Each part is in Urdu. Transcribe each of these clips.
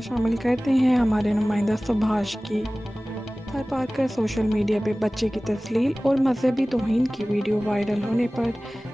کو شامل کرتے ہیں ہمارے نمائندہ سبھاش کی۔ تھر پار کر سوشل میڈیا پہ بچے کی تسلیل اور مذہبی توہین کی ویڈیو وائرل ہونے پر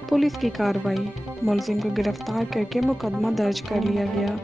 پولیس کی کارروائی، ملزم کو گرفتار کر کے مقدمہ درج کر لیا گیا۔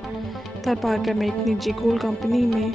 تھر پارکر میں ایک نجی کول کمپنی میں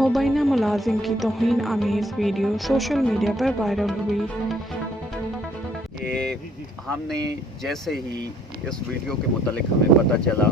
مبینہ ملازم کی توہین آمیز ویڈیو سوشل میڈیا پر وائرل ہوئی۔ کہ ہم نے جیسے ہی اس ویڈیو کے متعلق ہمیں پتہ چلا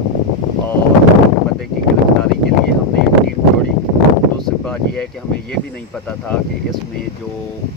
اور بندے کی گرفتاری کے لیے ہم نے ایک ٹیم جوڑی۔ دوسری بات یہ ہے کہ ہمیں یہ بھی نہیں پتہ تھا کہ اس میں جو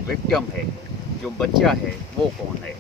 وکٹم ہے، جو بچہ ہے، وہ کون ہے۔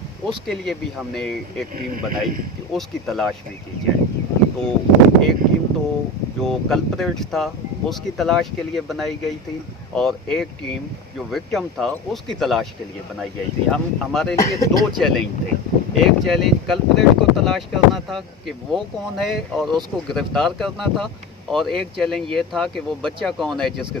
اس کے لیے بھی ہم نے ایک ٹیم بنائی کہ اس کی تلاش بھی کی جائے۔ تو ایک ٹیم تو جو کلپریٹ تھا اس کی تلاش کے لیے بنائی گئی تھی، اور ایک ٹیم جو وکٹم تھا اس کی تلاش کے لیے بنائی گئی تھی۔ ہمارے لیے دو چیلنج تھے۔ ایک چیلنج کلپریٹ کو تلاش کرنا تھا کہ وہ کون ہے اور اس کو گرفتار کرنا تھا، اور ایک چیلنج یہ تھا کہ وہ بچہ کون ہے جس کے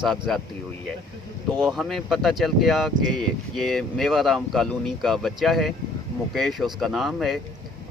ساتھ زیادتی ہوئی ہے۔ تو ہمیں پتہ چل گیا کہ یہ میوا رام کالونی کا بچہ ہے، مکیش اس کا نام ہے،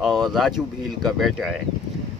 اور راجو بھیل کا بیٹا ہے۔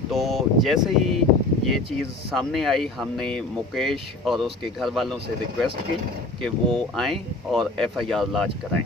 تو جیسے ہی یہ چیز سامنے آئی، ہم نے مکیش اور اس کے گھر والوں سے ریکویسٹ کی کہ وہ آئیں اور ایف آئی آر لاج کرائیں۔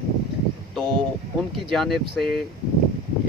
تو ان کی جانب سے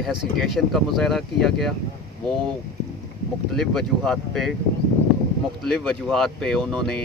ہیسیٹیشن کا مظاہرہ کیا گیا۔ وہ مختلف وجوہات پہ انہوں نے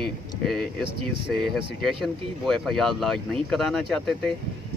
اس چیز سے ہیسیٹیشن کی، وہ ایف آئی آر لاج نہیں کرانا چاہتے تھے۔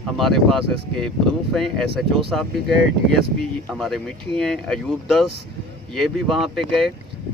ہمارے پاس اس کے پروف ہیں، ایس ایچ او صاحب بھی گئے، ڈی ایس پی ہمارے میٹھی ہیں، ایوب دس یہ بھی وہاں پہ گئے،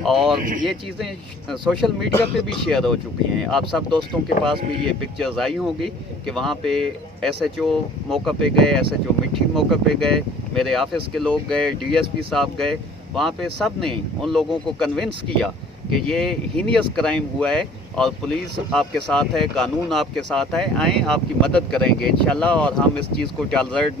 اور یہ چیزیں سوشل میڈیا پہ بھی شیئر ہو چکی ہیں۔ آپ سب دوستوں کے پاس بھی یہ پکچرز آئی ہوں گی کہ وہاں پہ ایس ایچ او موقع پہ گئے، ایس ایچ او میٹھی موقع پہ گئے، میرے آفس کے لوگ گئے، ڈی ایس پی صاحب گئے۔ وہاں پہ سب نے ان لوگوں کو کنونس کیا کہ یہ ہینیس کرائم ہوا ہے، اور پولیس آپ کے ساتھ ہے، قانون آپ کے ساتھ ہے، آئیں آپ کی مدد کریں گے انشاءاللہ، اور ہم اس چیز کو ٹالریٹ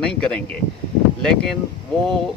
نہیں کریں گے۔ لیکن وہ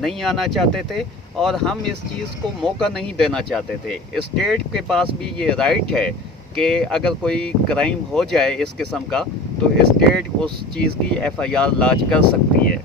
نہیں آنا چاہتے تھے، اور ہم اس چیز کو موقع نہیں دینا چاہتے تھے۔ اسٹیٹ کے پاس بھی یہ رائٹ ہے کہ اگر کوئی کرائم ہو جائے اس قسم کا تو اسٹیٹ اس چیز کی ایف آئی آر لاج کر سکتی ہے۔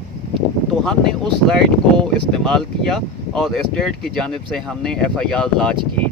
تو ہم نے اس رائٹ کو استعمال کیا، اور اسٹیٹ کی جانب سے ہم نے ایف آئی آر لاج کی،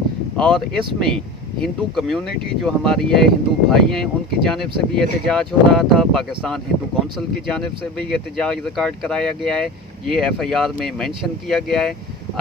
اور اس میں ہندو کمیونٹی جو ہماری ہے، ہندو بھائی ہیں، ان کی جانب سے بھی احتجاج ہو رہا تھا، پاکستان ہندو کونسل کی جانب سے بھی احتجاج ریکارڈ کرایا گیا ہے، یہ ایف آئی آر میں مینشن کیا گیا ہے۔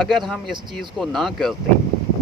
اگر ہم اس چیز کو نہ کرتے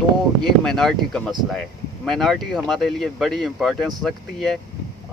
تو یہ مائنارٹی کا مسئلہ ہے، مائنارٹی ہمارے لیے بڑی امپورٹنس رکھتی ہے۔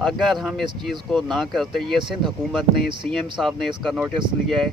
اگر ہم اس چیز کو نہ کرتے، یہ سندھ حکومت نے، سی ایم صاحب نے اس کا نوٹس لیا ہے،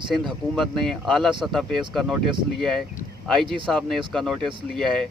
سندھ حکومت نے اعلیٰ سطح پہ اس کا نوٹس لیا ہے، آئی جی صاحب نے اس کا نوٹس لیا ہے۔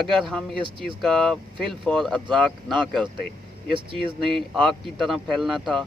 اگر ہم اس چیز کا فی الفور ادراک نہ کرتے، اس چیز نے آگ کی طرح پھیلنا تھا،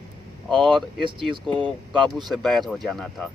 اور اس چیز کو قابو سے باہر ہو جانا تھا۔